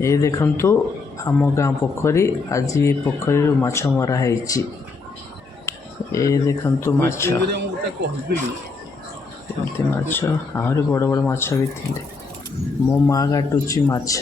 ये देखंतु आम गाँ पोखरी आज पोखरी माछ मरा है। ये देखंतु माछ माछ आहरी बड़ बड़ माछ भी थिले। मो माँ काटुची माछ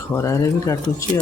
खरारे भी काटुची आ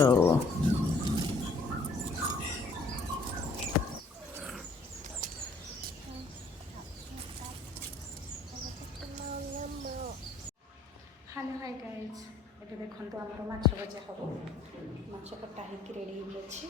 हेलो हाय गाइज ये देखो आम माछ भजा हम माछ कटा हो रेडी होगी।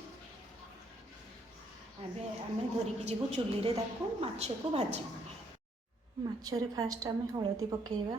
आम धरिकी जीवु चुली रे माछ को भाजी माछरे फास्ट आम हलदी पकेवा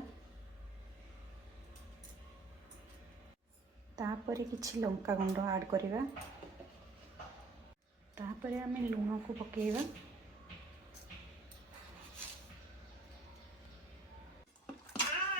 तापरे किछि लंका गुंड ऐड करिवा तापरे आम लुण को पकेवा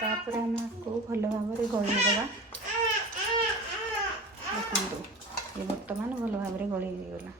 तापर आम को भल भाव में गलईदेवा। देखो ये बर्तमान भल भाव में गलईगला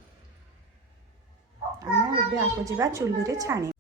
आम ए आपको जा चुली रे छाणी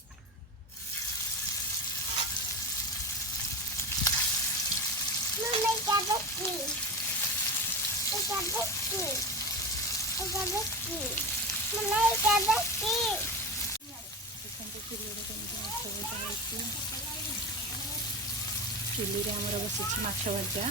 चुली रे आमर बसी माछ भजा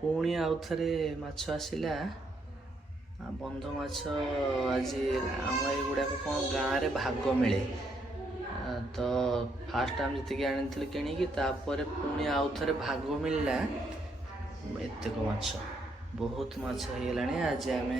पुणी आउ थे माछ आसला बंध माछ आज आम युवाक कौन गाँव में भाग मिले तो फास्ट आम जी आनी किणिकी पुणी आउ थे भाग मिलला एतक माछ बहुत माछ होगा। आज आम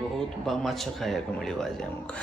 बहुत माछ खाया मिल आज आमको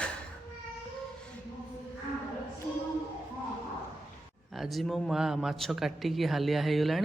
आज मो माँ माछ काटिकी हालिया हो गला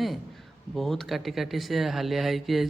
बहुत काटी काटी से हालिया है कि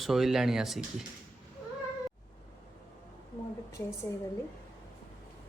शोलाणी आसिकी मुझे फ्रेश हो गली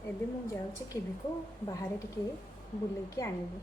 एबे मु जाऊँ किबी को बाहर टिके बुलेकी आनिबी।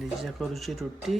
लिजा करुची रुटी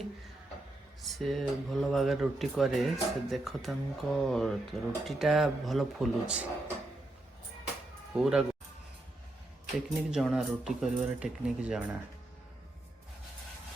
से भल भाग रुटी करे से देख रुटीटा भल फुलुची पूरा टेक्निक जाना रुटी कर टेक्निक जाना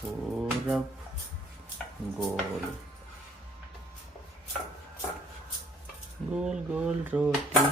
पूरा गोल गोल गोल रोटी